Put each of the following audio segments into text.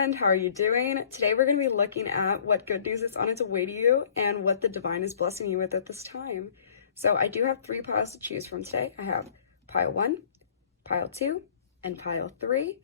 friend, how are you doing? Today we're going to be looking at what good news is on its way to you and what the divine is blessing you with at this time. So I do have 3 piles to choose from today. I have pile 1, pile 2, and pile 3.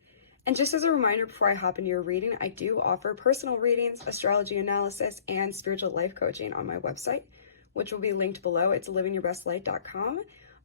And just as a reminder before I hop into your reading, I do offer personal readings, astrology analysis, and spiritual life coaching on my website, which will be linked below. It's livingyourbestlight.com.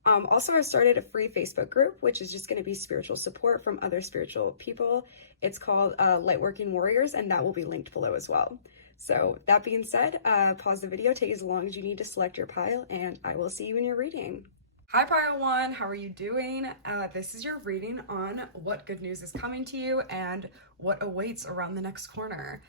Also, I've started a free Facebook group, which is just going to be spiritual support from other spiritual people. It's called Lightworking Warriors, and that will be linked below as well. So that being said, pause the video, take as long as you need to select your pile, and I will see you in your reading. Hi pile 1, how are you doing? This is your reading on what good news is coming to you and what awaits around the next corner.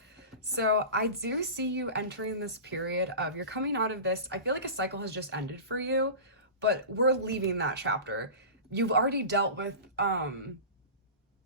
So I do see you entering this period of, you're coming out of this, I feel like a cycle has just ended for you, but we're leaving that chapter. You've already dealt with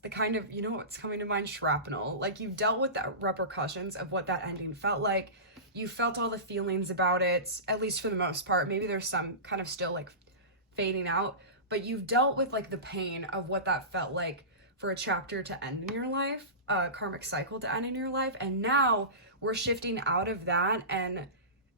the kind of, you know what's coming to mind, shrapnel. Like, you've dealt with the repercussions of what that ending felt like. You felt all the feelings about it, at least for the most part. Maybe there's some kind of still like fading out, but you've dealt with like the pain of what that felt like for a chapter to end in your life, a karmic cycle to end in your life. And now we're shifting out of that, and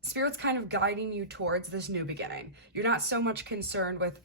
Spirit's kind of guiding you towards this new beginning. You're not so much concerned with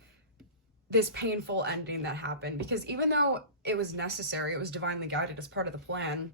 this painful ending that happened, because even though it was necessary, it was divinely guided as part of the plan,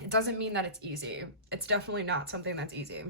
it doesn't mean that it's easy. It's definitely not something that's easy.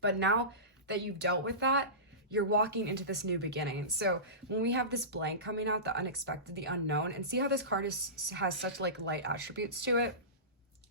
But now that you've dealt with that, you're walking into this new beginning. So when we have this blank coming out, the unexpected, the unknown, and see how this card has such like light attributes to it,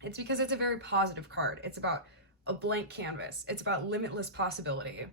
it's because it's a very positive card. It's about a blank canvas. It's about limitless possibility.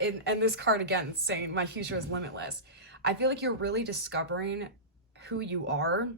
And this card, again, saying my future is limitless. I feel like you're really discovering who you are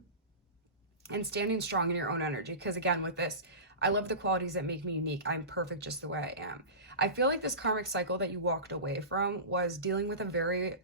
and standing strong in your own energy. Because again, with this, I love the qualities that make me unique. I'm perfect just the way I am. I feel like this karmic cycle that you walked away from was dealing with a very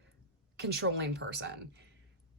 controlling person.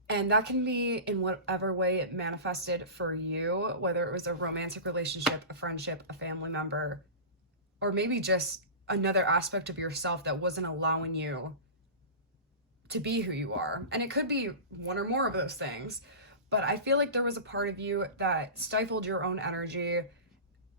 And that can be in whatever way it manifested for you, whether it was a romantic relationship, a friendship, a family member, or maybe just another aspect of yourself that wasn't allowing you to be who you are. And it could be one or more of those things, but I feel like there was a part of you that stifled your own energy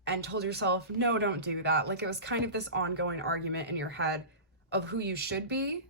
and told yourself, no, don't do that. Like, it was kind of this ongoing argument in your head of who you should be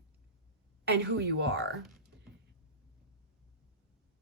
and who you are.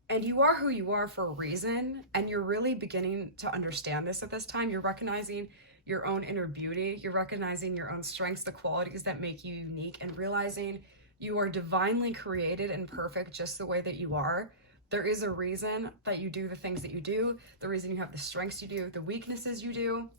And you are who you are for a reason, and you're really beginning to understand this at this time. You're recognizing your own inner beauty. You're recognizing your own strengths, the qualities that make you unique, and realizing you are divinely created and perfect just the way that you are. There is a reason that you do the things that you do, the reason you have the strengths you do, the weaknesses you do,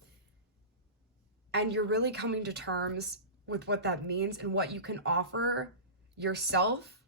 and you're really coming to terms with what that means and what you can offer yourself,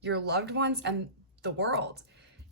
your loved ones, and the world.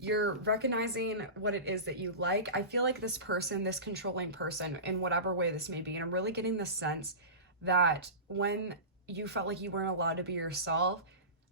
You're recognizing what it is that you like. I feel like this person, this controlling person, in whatever way this may be, and I'm really getting the sense that when you felt like you weren't allowed to be yourself,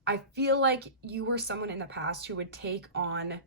I feel like you were someone in the past who would take on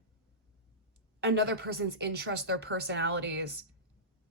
another person's interests, their personality,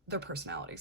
their personality,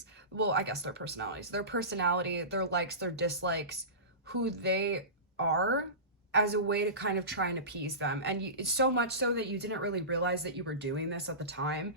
their likes, their dislikes, who they are, as a way to kind of try and appease them. And it's so much so that you didn't really realize that you were doing this at the time.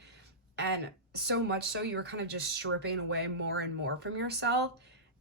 And so much so you were kind of just stripping away more and more from yourself.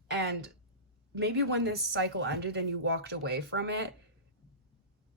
And maybe when this cycle ended and you walked away from it,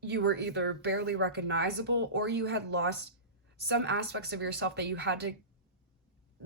you were either barely recognizable or you had lost some aspects of yourself that you had to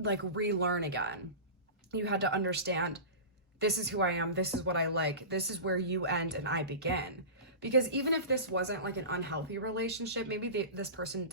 like relearn again. You had to understand, this is who I am, this is what I like, this is where you end and I begin. Because even if this wasn't like an unhealthy relationship, maybe this person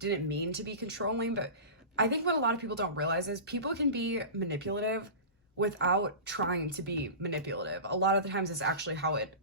didn't mean to be controlling, but I think what a lot of people don't realize is people can be manipulative without trying to be manipulative. A lot of the times it's actually how it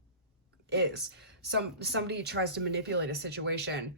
is. Somebody tries to manipulate a situation,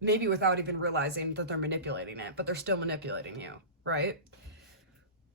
maybe without even realizing that they're manipulating it, but they're still manipulating you, right?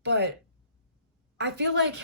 But I feel like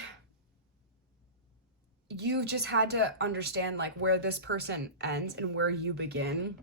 you've just had to understand like where this person ends and where you begin.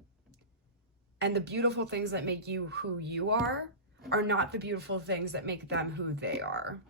And the beautiful things that make you who you are not the beautiful things that make them who they are.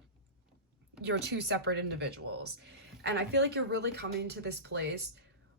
You're two separate individuals. And I feel like you're really coming to this place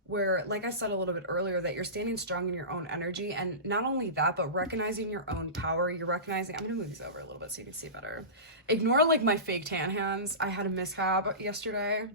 where, like I said a little bit earlier, that you're standing strong in your own energy. And not only that, but recognizing your own power. You're recognizing, I'm gonna move these over a little bit so you can see better. Ignore like my fake tan hands. I had a mishap yesterday.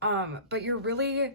But you're really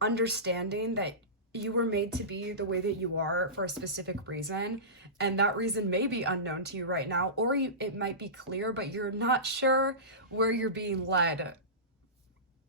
understanding that you were made to be the way that you are for a specific reason, and that reason may be unknown to you right now, or it might be clear, but you're not sure where you're being led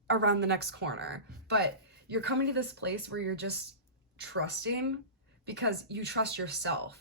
around the next corner. But you're coming to this place where you're just trusting because you trust yourself,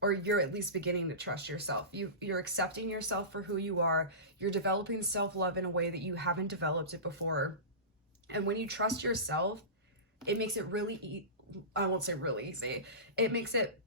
or you're at least beginning to trust yourself. You're accepting yourself for who you are. You're developing self-love in a way that you haven't developed it before. And when you trust yourself, it makes it really, I won't say really easy. It makes it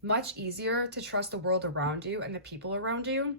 much easier to trust the world around you and the people around you,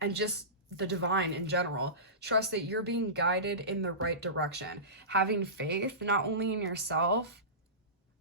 and just the divine in general. Trust that you're being guided in the right direction. Having faith, not only in yourself,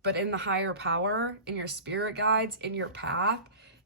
but in the higher power, in your spirit guides, in your path,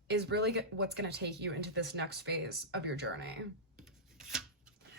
is really what's going to take you into this next phase of your journey.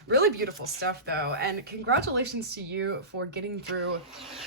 Really beautiful stuff though, and congratulations to you for getting through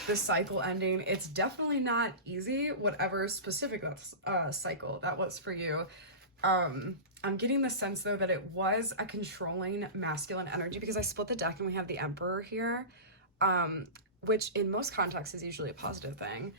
this cycle ending. It's definitely not easy, whatever specific cycle that was for you. I'm getting the sense though that it was a controlling masculine energy, because I split the deck and we have the Emperor here, which in most contexts is usually a positive thing.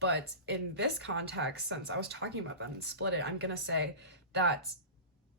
But in this context, since I was talking about that and split it, I'm gonna say that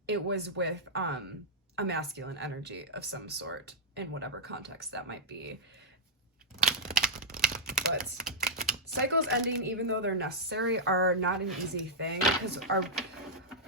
it was with a masculine energy of some sort, in whatever context that might be. But cycles ending, even though they're necessary, are not an easy thing, because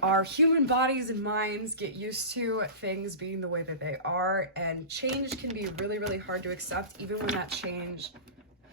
our human bodies and minds get used to things being the way that they are, and change can be really, really hard to accept, even when that change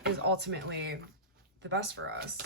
is ultimately the best for us.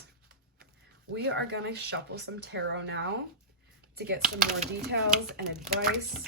We are gonna shuffle some tarot now to get some more details and advice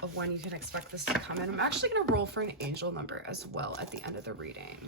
of when you can expect this to come in. I'm actually going to roll for an angel number as well at the end of the reading.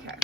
Okay.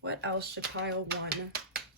What else should pile 1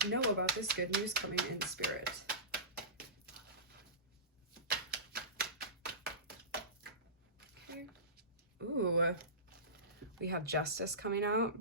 know about this good news coming in spirit? Okay. Ooh. We have justice coming out.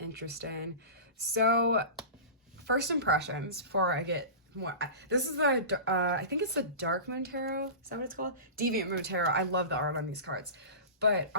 Interesting. So, first impressions before I get more. This is the, I think it's the Dark Moon Tarot. Is that what it's called? Deviant Moon Tarot. I love the art on these cards. But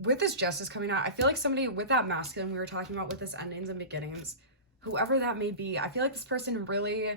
with this justice coming out, I feel like somebody with that masculine we were talking about with this endings and beginnings, whoever that may be, I feel like this person really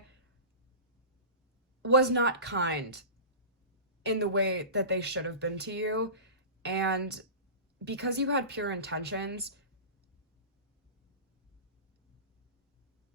was not kind in the way that they should have been to you. And because you had pure intentions,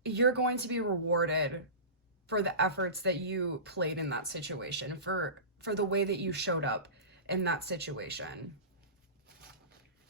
you're going to be rewarded for the efforts that you played in that situation, for the way that you showed up in that situation.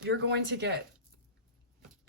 You're going to get,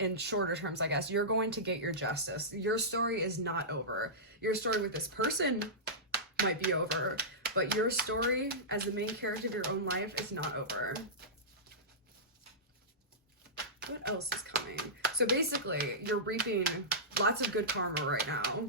in shorter terms, I guess, you're going to get your justice. Your story is not over. Your story with this person might be over, but your story as the main character of your own life is not over. What else is coming? So basically, you're reaping lots of good karma right now.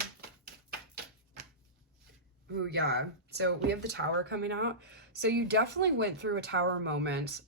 Ooh, yeah. So we have the Tower coming out. So you definitely went through a Tower moment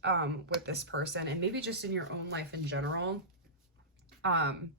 with this person, and maybe just in your own life in general. And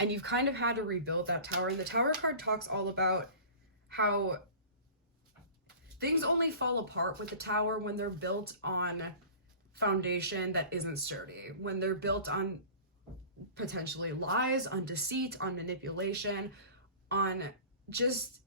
you've kind of had to rebuild that Tower. And the Tower card talks all about how things only fall apart with the Tower when they're built on foundation that isn't sturdy, when they're built on potentially lies, on deceit, on manipulation, on just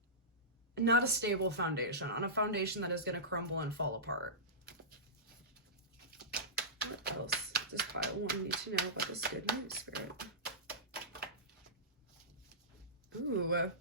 not a stable foundation, on a foundation that is going to crumble and fall apart. What else does pile 1 need to know about this good news, Spirit? Ooh,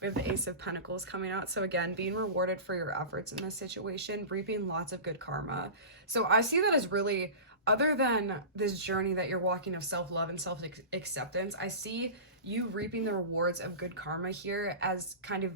we have the Ace of Pentacles coming out. So again, being rewarded for your efforts in this situation, reaping lots of good karma. So I see that as really, other than this journey that you're walking of self-love and self-acceptance, I see you reaping the rewards of good karma here as kind of,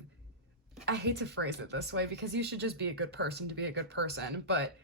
I hate to phrase it this way because you should just be a good person to be a good person, but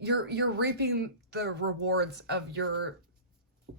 you're reaping the rewards of your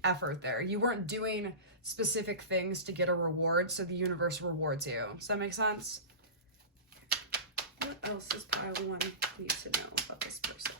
effort there. You weren't doing specific things to get a reward, so the universe rewards you. Does that make sense? What What else does pile 1 need to know about this person?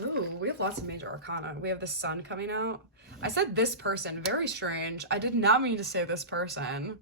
Ooh, we have lots of major arcana. We have the sun coming out. I said this person, very strange. I did not mean to say this person.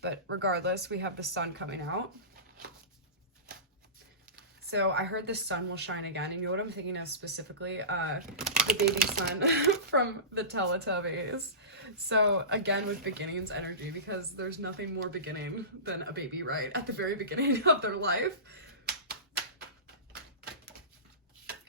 But regardless, we have the sun coming out. So I heard the sun will shine again. And you know what I'm thinking of specifically? The baby sun from the Teletubbies. So again, with beginnings energy, because there's nothing more beginning than a baby, right? At the very beginning of their life.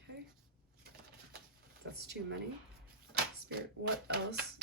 Okay. That's too many. Spirit, what else?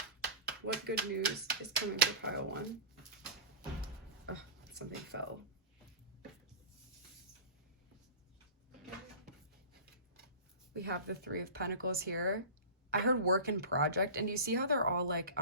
What good news is coming for pile 1? Oh, something fell. We have the 3 of Pentacles here. I heard work and project, and you see how they're all like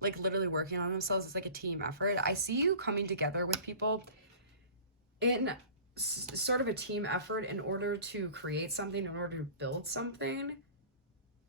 literally working on themselves. It's like a team effort. I see you coming together with people in sort of a team effort in order to create something, in order to build something.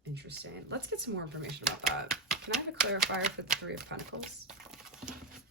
Interesting. Let's get some more information about that. Can I have a clarifier for the 3 of Pentacles?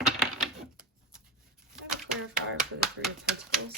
Can I have a clarifier for the 3 of Pentacles?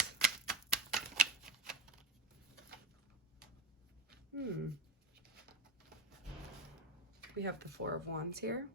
We have the 4 of Wands here.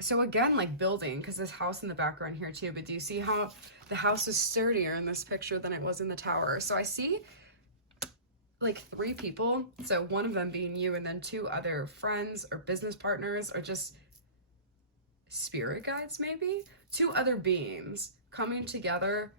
So again, like building, because this house in the background here too, but do you see how the house is sturdier in this picture than it was in the tower? So I see like 3 people, so one of them being you, and then 2 other friends or business partners or just spirit guides maybe, 2 other beings coming together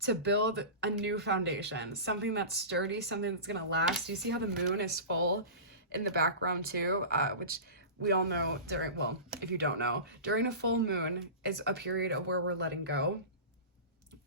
to build a new foundation, something that's sturdy, something that's gonna last. You see how the moon is full in the background too, which we all know during, well, if you don't know, during a full moon is a period of where we're letting go.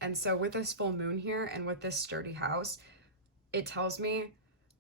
And so with this full moon here and with this sturdy house, it tells me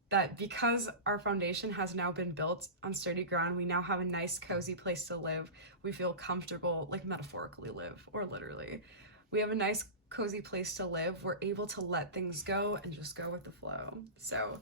that because our foundation has now been built on sturdy ground, we now have a nice cozy place to live. We feel comfortable, like metaphorically live, or literally. We have a nice cozy place to live. We're able to let things go and just go with the flow. So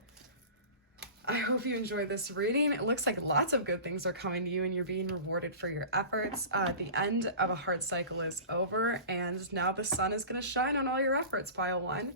I hope you enjoyed this reading. It looks like lots of good things are coming to you and you're being rewarded for your efforts. The end of a hard cycle is over, and now the sun is going to shine on all your efforts, pile 1.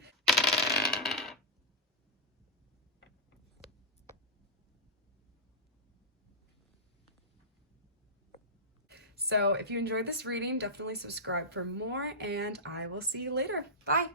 So if you enjoyed this reading, definitely subscribe for more, and I will see you later. Bye.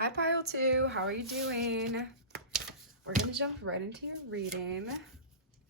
Hi, pile 2. How are you doing? We're going to jump right into your reading.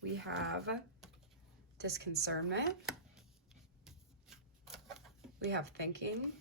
We have disconcernment. We have thinking.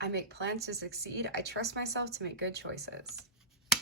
I make plans to succeed. I trust myself to make good choices. I'm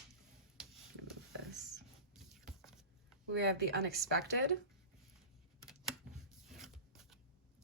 gonna move this. We have the unexpected.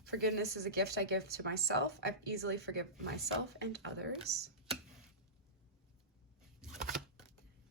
Forgiveness is a gift I give to myself. I easily forgive myself and others.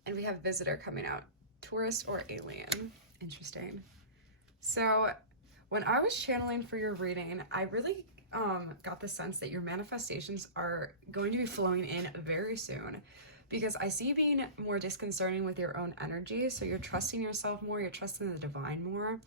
And we have visitor coming out. Tourist or alien. Interesting. So when I was channeling for your reading, I really got the sense that your manifestations are going to be flowing in very soon, because I see you being more disconcerting with your own energy. So you're trusting yourself more, you're trusting the divine more,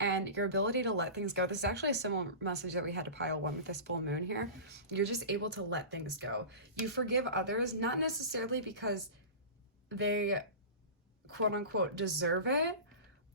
and your ability to let things go. This is actually a similar message that we had to pile 1 with this full moon here. You're just able to let things go. You forgive others, not necessarily because they quote unquote deserve it,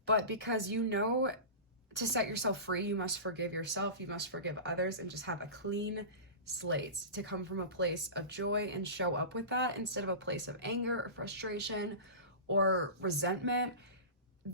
but because you know to set yourself free, you must forgive yourself, you must forgive others, and just have a clean slate to come from a place of joy and show up with that instead of a place of anger or frustration or resentment.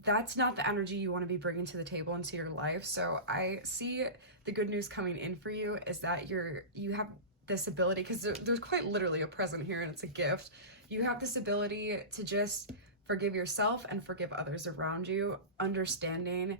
That's not the energy you want to be bringing to the table into your life. So I see the good news coming in for you is that you have this ability, because there's quite literally a present here and it's a gift. You have this ability to just forgive yourself and forgive others around you, understanding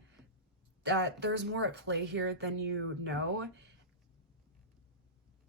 that there's more at play here than you know.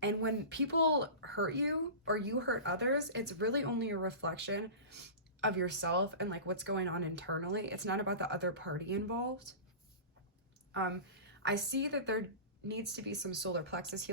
And when people hurt you or you hurt others, it's really only a reflection of yourself and like what's going on internally. It's not about the other party involved. I see that there needs to be some solar plexus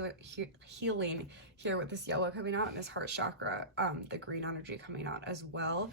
healing here with this yellow coming out and this heart chakra, the green energy coming out as well.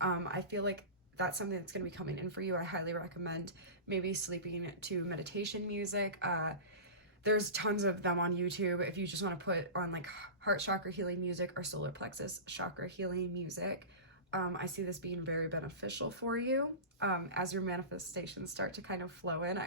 I feel like that's something that's going to be coming in for you, I highly recommend maybe sleeping to meditation music. There's tons of them on YouTube if you just want to put on like heart chakra healing music or solar plexus chakra healing music. I see this being very beneficial for you as your manifestations start to kind of flow in.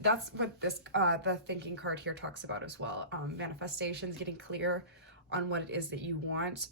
That's what this the thinking card here talks about as well. Manifestations, getting clear on what it is that you want.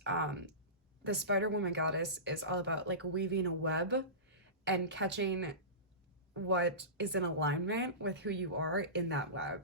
The Spider Woman goddess is all about like weaving a web and catching what is in alignment with who you are in that web.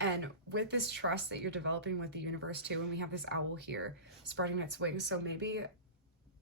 And with this trust that you're developing with the universe too, and we have this owl here spreading its wings, so maybe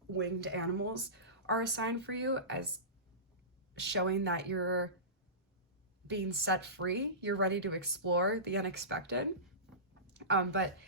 winged animals are a sign for you as showing that you're being set free, you're ready to explore the unexpected. But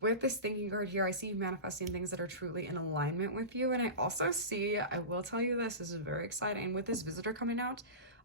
with this thinking card here, I see you manifesting things that are truly in alignment with you. And I also see, I will tell you this is very exciting, with this visitor coming out,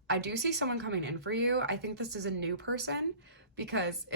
I do see someone coming in for you. I think this is a new person because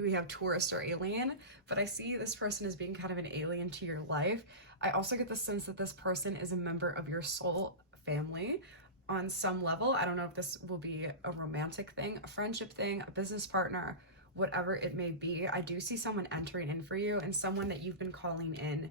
we have tourist or alien, but I see this person as being kind of an alien to your life. I also get the sense that this person is a member of your soul family on some level. I don't know if this will be a romantic thing, a friendship thing, a business partner, whatever it may be. I do see someone entering in for you, and someone that you've been calling in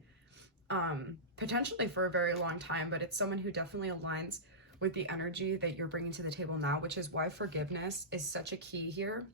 potentially for a very long time, but it's someone who definitely aligns with the energy that you're bringing to the table now, which is why forgiveness is such a key here,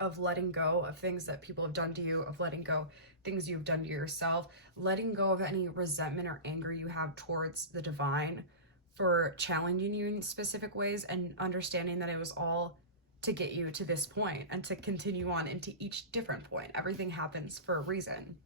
of letting go of things that people have done to you, of letting go things you've done to yourself, letting go of any resentment or anger you have towards the divine for challenging you in specific ways, and understanding that it was all to get you to this point and to continue on into each different point. Everything happens for a reason.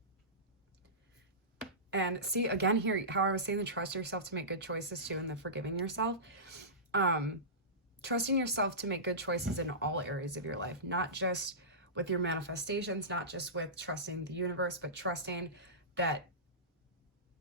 And see, again here, how I was saying, the trust yourself to make good choices too, and the forgiving yourself. Trusting yourself to make good choices in all areas of your life, not just with your manifestations, not just with trusting the universe, but trusting that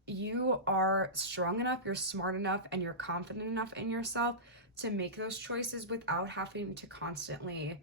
you are strong enough, you're smart enough, and you're confident enough in yourself to make those choices without having to constantly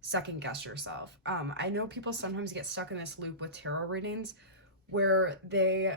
second guess yourself. I know people sometimes get stuck in this loop with tarot readings where they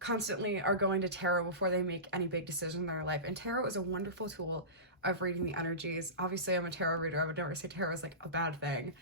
constantly are going to tarot before they make any big decision in their life. And tarot is a wonderful tool of reading the energies. Obviously, I'm a tarot reader. I would never say tarot is like a bad thing,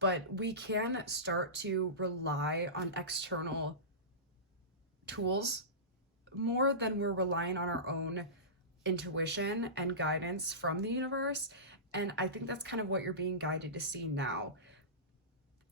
but we can start to rely on external tools more than we're relying on our own intuition and guidance from the universe. And I think that's kind of what you're being guided to see now.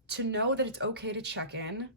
To know that it's okay to check in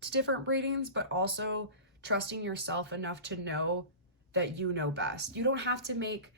to different readings, but also trusting yourself enough to know that you know best. You don't have to make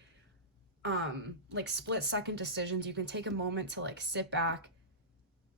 like split-second decisions. You can take a moment to like sit back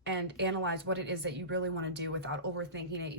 and analyze what it is that you really want to do without overthinking it.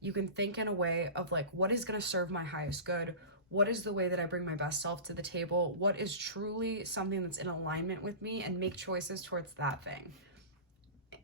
You can think in a way of like, what is going to serve my highest good? What is the way that I bring my best self to the table? What is truly something that's in alignment with me, and make choices towards that thing.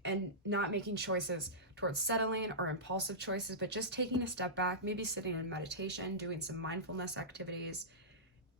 And not making choices towards settling or impulsive choices, but just taking a step back, maybe sitting in meditation, doing some mindfulness activities,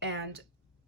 and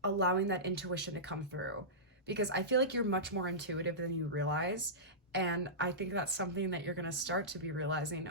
allowing that intuition to come through. Because I feel like you're much more intuitive than you realize. And I think that's something that you're going to start to be realizing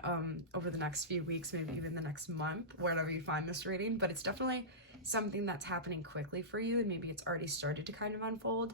over the next few weeks, maybe even the next month, wherever you find this reading. But it's definitely something that's happening quickly for you, and maybe it's already started to kind of unfold.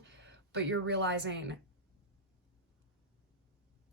But you're realizing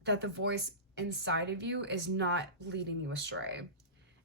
that the voice inside of you is not leading you astray.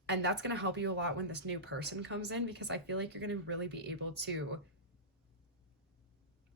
And that's going to help you a lot when this new person comes in, because I feel like you're going to really be able to...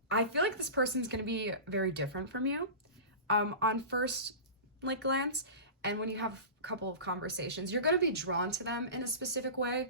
I feel like this person's going to be very different from you on first like glance. And when you have a couple of conversations, you're going to be drawn to them in a specific way.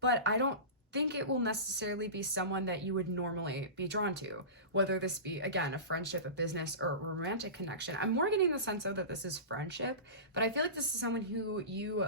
But I don't think it will necessarily be someone that you would normally be drawn to, whether this be, again, a friendship, a business, or a romantic connection. I'm more getting the sense of that this is friendship, but I feel like this is someone who you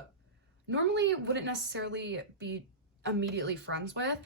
normally wouldn't necessarily be immediately friends with,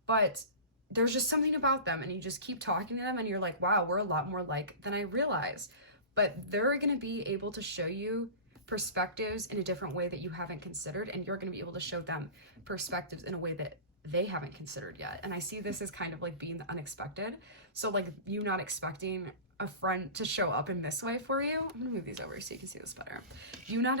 but there's just something about them, and you just keep talking to them and you're like, wow, we're a lot more alike than I realized. But they're going to be able to show you perspectives in a different way that you haven't considered, and you're going to be able to show them perspectives in a way that they haven't considered yet. And I see this as kind of like being the unexpected. So like you not expecting a friend to show up in this way for you. I'm gonna move these over so you can see this better. You not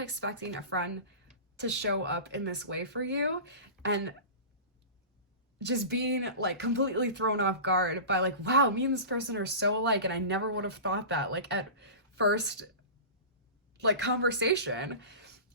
expecting a friend to show up in this way for you, and just being like completely thrown off guard by like, wow, me and this person are so alike, and I never would have thought that like at first like conversation.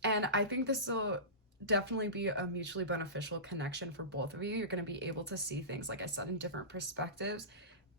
And I think this will definitely be a mutually beneficial connection for both of you. You're going to be able to see things, like I said, in different perspectives,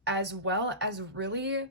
as well as really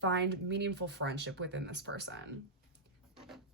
find meaningful friendship within this person.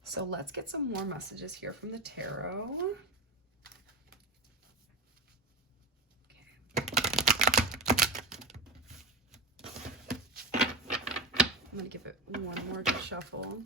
So let's get some more messages here from the tarot. I'm going to give it one more good shuffle.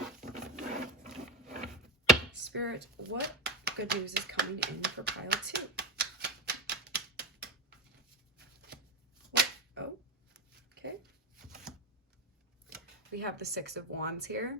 Okay. Spirit, what good news is coming in for pile 2? Oh, okay. We have the 6 of Wands here.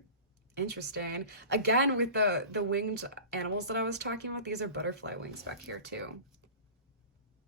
Interesting. Again, with the winged animals that I was talking about, these are butterfly wings back here too.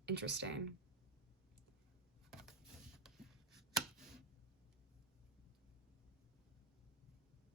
Interesting.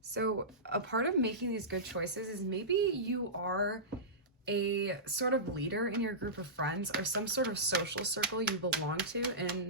So a part of making these good choices is maybe you are a sort of leader in your group of friends, or some sort of social circle you belong to in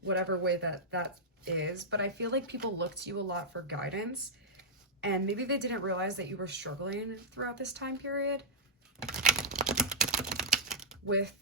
whatever way that is. But I feel like people look to you a lot for guidance, and maybe they didn't realize that you were struggling throughout this time period with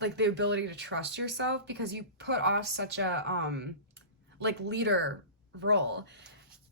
like the ability to trust yourself, because you put off such a like leader role.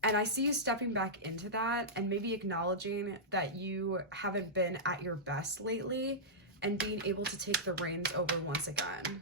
And I see you stepping back into that and maybe acknowledging that you haven't been at your best lately and being able to take the reins over once again.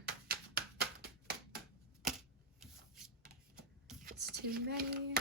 It's too many.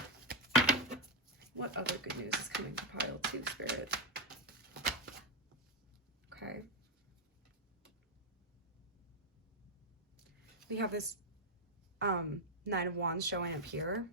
What other good news is coming to pile 2, Spirit? Okay. We have this 9 of Wands showing up here.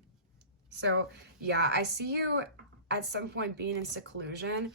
So yeah, I see you at some point being in seclusion.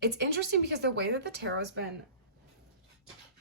It's interesting because the way that the tarot's been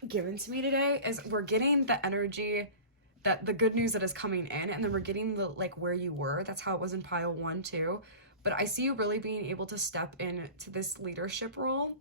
given to me today is we're getting the energy, that the good news that is coming in, and then we're getting the like where you were. That's how it was in pile 1 too. But I see you really being able to step into this leadership role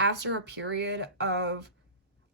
after a period of,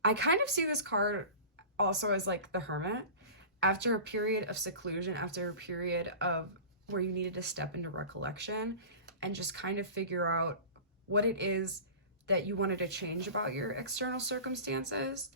I kind of see this card also as like the Hermit, after a period of seclusion, after a period of where you needed to step into recollection and just kind of figure out what it is that you wanted to change about your external circumstances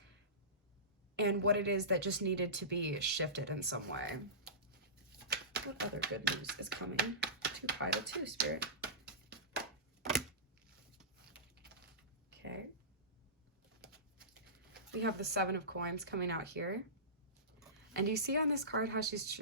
and what it is that just needed to be shifted in some way. What other good news is coming to pile 2, Spirit? Okay. We have the 7 of Coins coming out here. And you see on this card how she's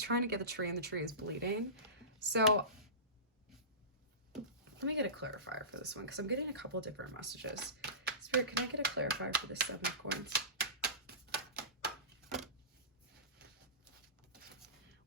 trying to get the tree, and the tree is bleeding. So let me get a clarifier for this one, because I'm getting a couple different messages. Spirit, can I get a clarifier for this 7 of Coins?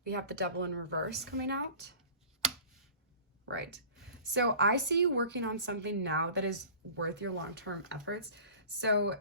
We have the Devil in reverse coming out. Right. So I see you working on something now that is worth your long-term efforts. So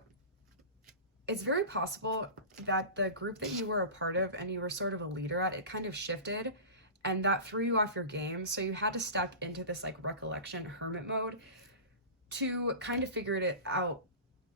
it's very possible that the group that you were a part of and you were sort of a leader at, it kind of shifted and that threw you off your game. So you had to step into this like recollection hermit mode to kind of figure it out,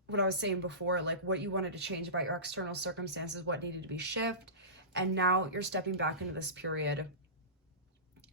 what I was saying before, like what you wanted to change about your external circumstances, what needed to be shifted. And now you're stepping back into this period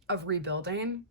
of rebuilding.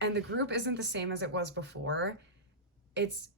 And the group isn't the same as it was before. It's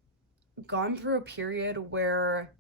gone through a period where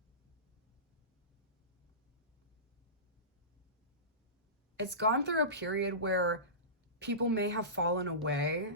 people may have fallen away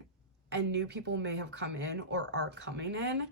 and new people may have come in or are coming in,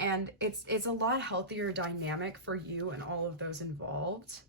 and it's a lot healthier dynamic for you and all of those involved.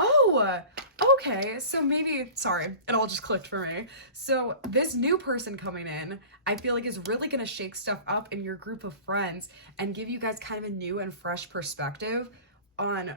Oh, okay, so maybe, sorry, it all just clicked for me. So this new person coming in, I feel like is really gonna shake stuff up in your group of friends and give you guys kind of a new and fresh perspective on,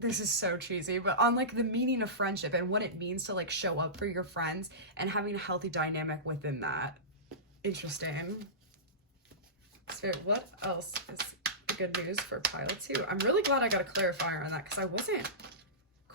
this is so cheesy, but on like the meaning of friendship and what it means to like show up for your friends and having a healthy dynamic within that. Interesting. Spirit, what else is the good news for pile 2? I'm really glad I got a clarifier on that because I wasn't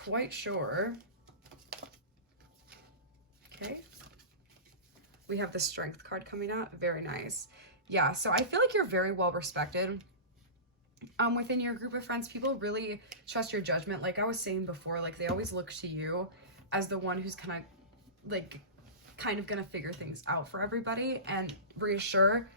quite sure. Okay. We have the Strength card coming out. Very nice. Yeah, so I feel like you're very well respected within your group of friends. People really trust your judgment. Like I was saying before, like they always look to you as the one who's kind of gonna figure things out for everybody and reassure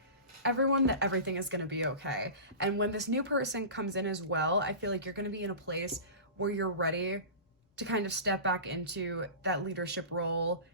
everyone that everything is gonna be okay. And when this new person comes in as well, I feel like you're gonna be in a place where you're ready to kind of step back into that leadership role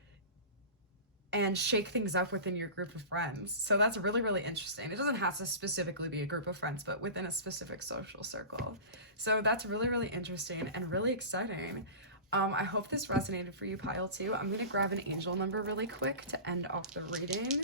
and shake things up within your group of friends. So that's really, really interesting. It doesn't have to specifically be a group of friends, but within a specific social circle. So that's really, really interesting and really exciting. I hope this resonated for you, pile 2. I'm gonna grab an angel number really quick to end off the reading.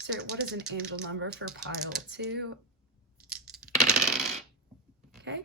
So what is an angel number for pile 2? Okay,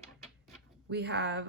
we have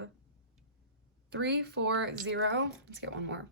340. Let's get one more.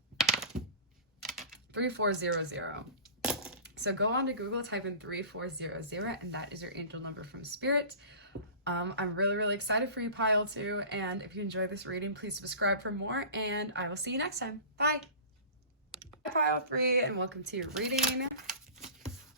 3400. So go on to Google, type in 3400, and that is your angel number from Spirit. I'm really, really excited for you, pile 2. And if you enjoyed this reading, please subscribe for more, and I will see you next time. Bye. Hi, pile 3, and welcome to your reading.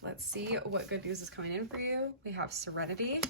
Let's see what good news is coming in for you. We have Serenity.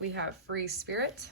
We have Free Spirit.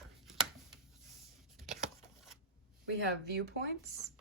We have Viewpoints.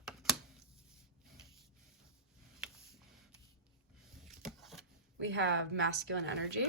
We have Masculine Energy.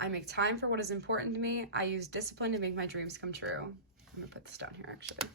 I make time for what is important to me. I use discipline to make my dreams come true. I'm gonna put this down here actually.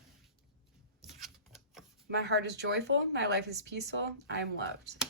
My heart is joyful. My life is peaceful. I am loved.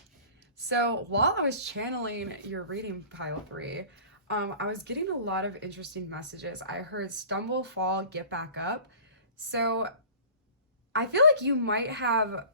So while I was channeling your reading, pile 3, I was getting a lot of interesting messages. I heard stumble, fall, get back up. So I feel like you might have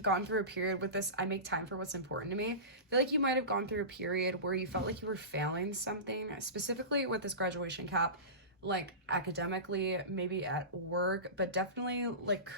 gone through a period with this, I make time for what's important to me. I feel like you might have gone through a period where you felt like you were failing something, specifically with this graduation cap, like academically, maybe at work, but definitely like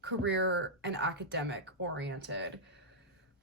career and academic oriented.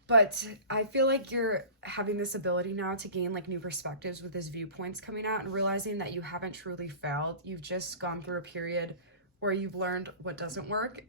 But I feel like you're having this ability now to gain like new perspectives with this Viewpoints coming out and realizing that you haven't truly failed. You've just gone through a period where you've learned what doesn't work,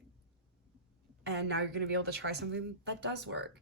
and now you're going to be able to try something that does work.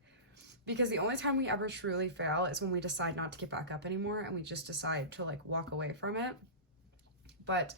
Because the only time we ever truly fail is when we decide not to get back up anymore and we just decide to like walk away from it. But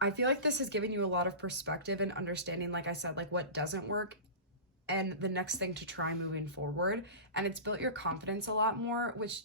I feel like this has given you a lot of perspective and understanding, like I said, like what doesn't work and the next thing to try moving forward. And it's built your confidence a lot more, which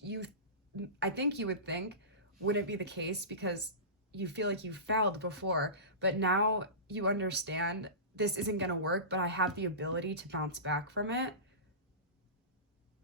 I think you would think wouldn't be the case because you feel like you failed before, but now you understand this isn't going to work, but I have the ability to bounce back from it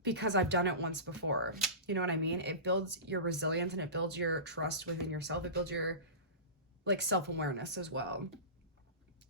because I've done it once before. You know what I mean? It builds your resilience and it builds your trust within yourself. It builds your like self-awareness as well.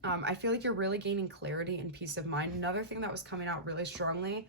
I feel like you're really gaining clarity and peace of mind. Another thing that was coming out really strongly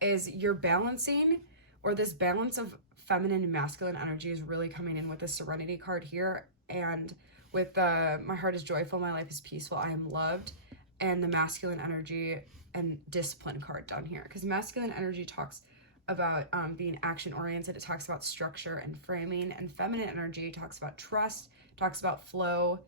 is you're balancing, or this balance of feminine and masculine energy is really coming in with the Serenity card here. And with my heart is joyful, my life is peaceful, I am loved, and the masculine energy and discipline card down here. Because masculine energy talks about being action oriented, it talks about structure and framing, and feminine energy talks about trust, talks about flow,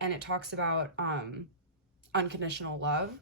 and it talks about unconditional love.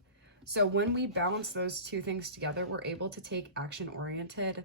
So when we balance those two things together, we're able to take action oriented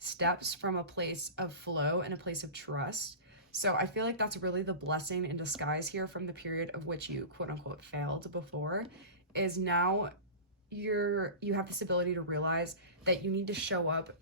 steps from a place of flow and a place of trust. So I feel like that's really the blessing in disguise here from the period of which you quote unquote failed before, is now you have this ability to realize that you need to show up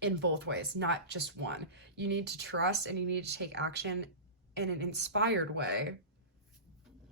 in both ways, not just one. You need to trust and you need to take action in an inspired way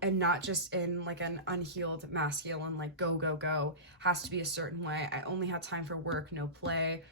and not just in like an unhealed masculine, like go, go, go, has to be a certain way. I only have time for work, no play.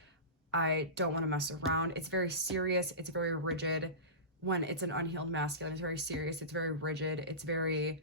I don't want to mess around. It's very serious. It's very rigid. When it's an unhealed masculine, it's very serious. It's very rigid. It's very,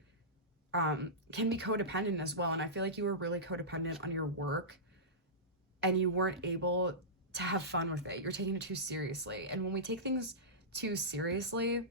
can be codependent as well. And I feel like you were really codependent on your work and you weren't able to have fun with it. You're taking it too seriously. And when we take things too seriously,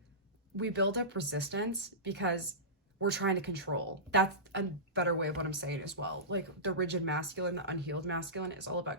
we build up resistance because we're trying to control. That's a better way of what I'm saying as well. Like the rigid masculine, the unhealed masculine is all about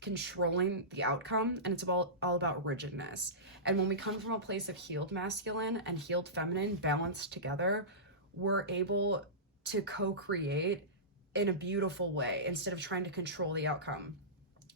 controlling the outcome, and it's all about rigidness. And when we come from a place of healed masculine and healed feminine balanced together, we're able to co-create in a beautiful way instead of trying to control the outcome.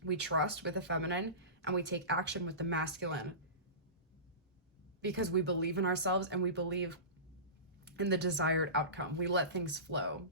We trust with the feminine and we take action with the masculine because we believe in ourselves and we believe in the desired outcome. We let things flow.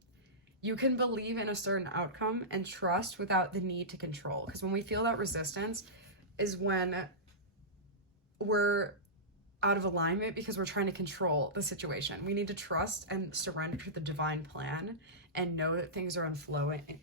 You can believe in a certain outcome and trust without the need to control. Because when we feel that resistance is when we're out of alignment because we're trying to control the situation. We need to trust and surrender to the divine plan and know that things are unflowing.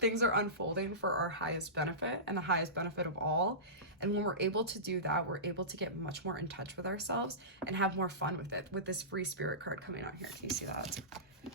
Things are unfolding for our highest benefit and the highest benefit of all. And when we're able to do that, we're able to get much more in touch with ourselves and have more fun with it. With this free spirit card coming out here. Can you see that?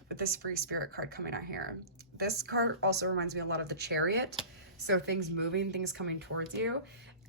With this free spirit card coming out here. This card also reminds me a lot of the Chariot. So things moving, things coming towards you.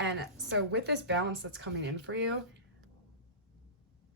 And so with this balance that's coming in for you,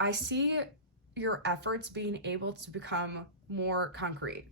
I see your efforts being able to become more concrete.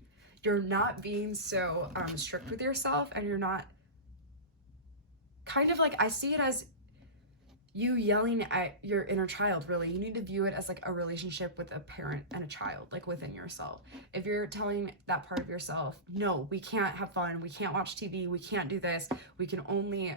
You're not being so strict with yourself, and you're not kind of like, I see it as you yelling at your inner child, really. You need to view it as like a relationship with a parent and a child, like within yourself. If you're telling that part of yourself, no, we can't have fun, we can't watch TV, we can't do this, we can only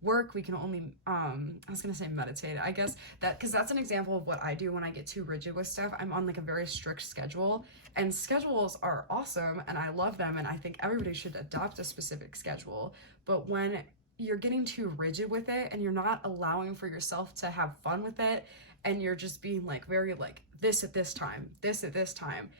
work, we can only, I was gonna say meditate, I guess, that, because that's an example of what I do when I get too rigid with stuff. I'm on like a very strict schedule, and schedules are awesome, and I love them, and I think everybody should adopt a specific schedule. But when you're getting too rigid with it and you're not allowing for yourself to have fun with it, and you're just being like very like this at this time, this at this time,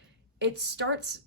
it starts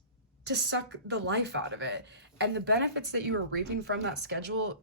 to suck the life out of it. And the benefits that you are reaping from that schedule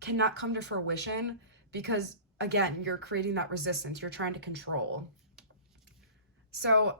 cannot come to fruition because, again, you're creating that resistance. You're trying to control. So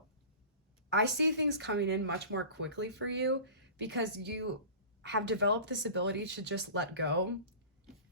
I see things coming in much more quickly for you because you have developed this ability to just let go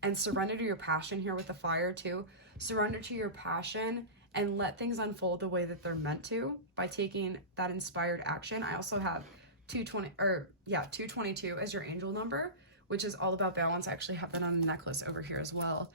and surrender to your passion here with the fire too. Surrender to your passion and let things unfold the way that they're meant to by taking that inspired action. I also have 222 as your angel number, which is all about balance. I actually have that on a necklace over here as well.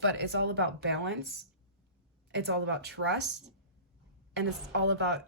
But it's all about balance. It's all about trust. And it's all about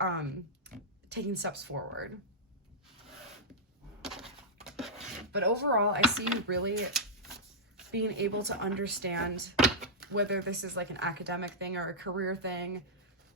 taking steps forward. But overall, I see you really being able to understand whether this is like an academic thing or a career thing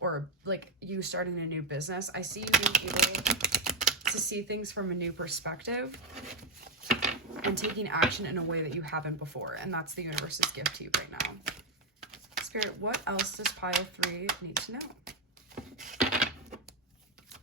or like you starting a new business. I see you being able to see things from a new perspective and taking action in a way that you haven't before. And that's the universe's gift to you right now. Spirit, what else does pile 3 need to know?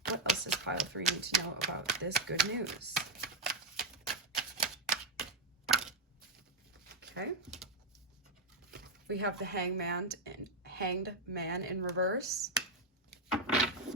What else does pile 3 need to know about this good news? Okay. We have the Hanged Man in reverse.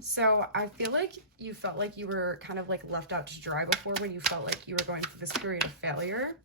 So I feel like you felt like you were kind of like left out to dry before when you felt like you were going through this period of failure.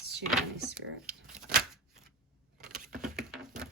Shoot any spirit.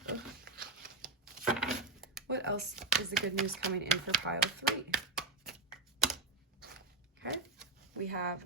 Ugh. What else is the good news coming in for pile 3? Okay. We have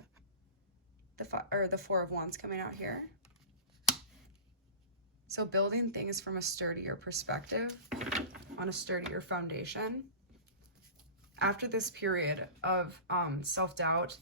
the Four of Wands coming out here. So building things from a sturdier perspective, on a sturdier foundation. After this period of self-doubt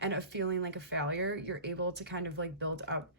and of feeling like a failure, you're able to kind of like build up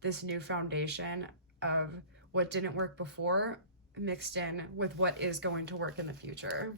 this new foundation of what didn't work before mixed in with what is going to work in the future.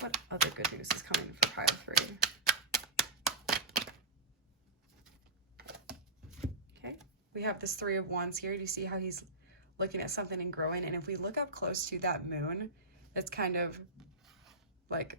What other good news is coming for pile 3? We have this Three of Wands here. Do you see how he's looking at something and growing? And if we look up close to that moon, it's kind of like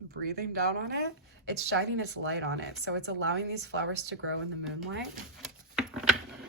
breathing down on it. It's shining its light on it. So it's allowing these flowers to grow in the moonlight.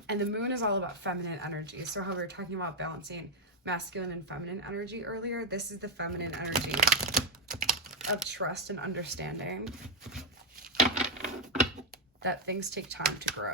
And the moon is all about feminine energy. So how we were talking about balancing masculine and feminine energy earlier, this is the feminine energy of trust and understanding that things take time to grow.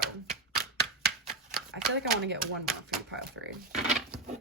I feel like I want to get one more for you, pile 3.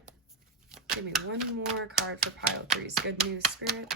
Give me one more card for pile 3's good news, Spirit.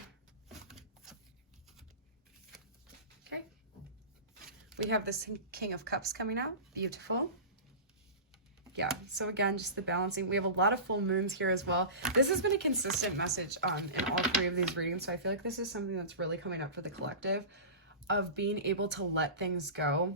We have this King of Cups coming out. Beautiful. Yeah, so again, just the balancing. We have a lot of full moons here as well. This has been a consistent message in all three of these readings, so I feel like this is something that's really coming up for the collective, of being able to let things go.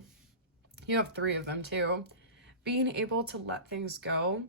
You have three of them too. Being able to let things go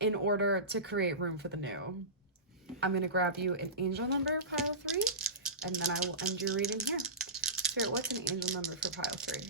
in order to create room for the new. I'm going to grab you an angel number, pile 3, and then I will end your reading here. Spirit, what's an angel number for pile 3?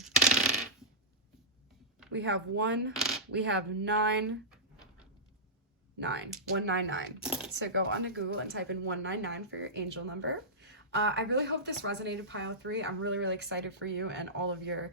We have 1, we have 9, 199. So go onto Google and type in 199 for your angel number. I really hope this resonated, pile 3. I'm really, really excited for you and all of your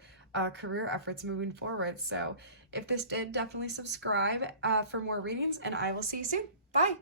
career efforts moving forward. So if this did, definitely subscribe for more readings, and I will see you soon. Bye.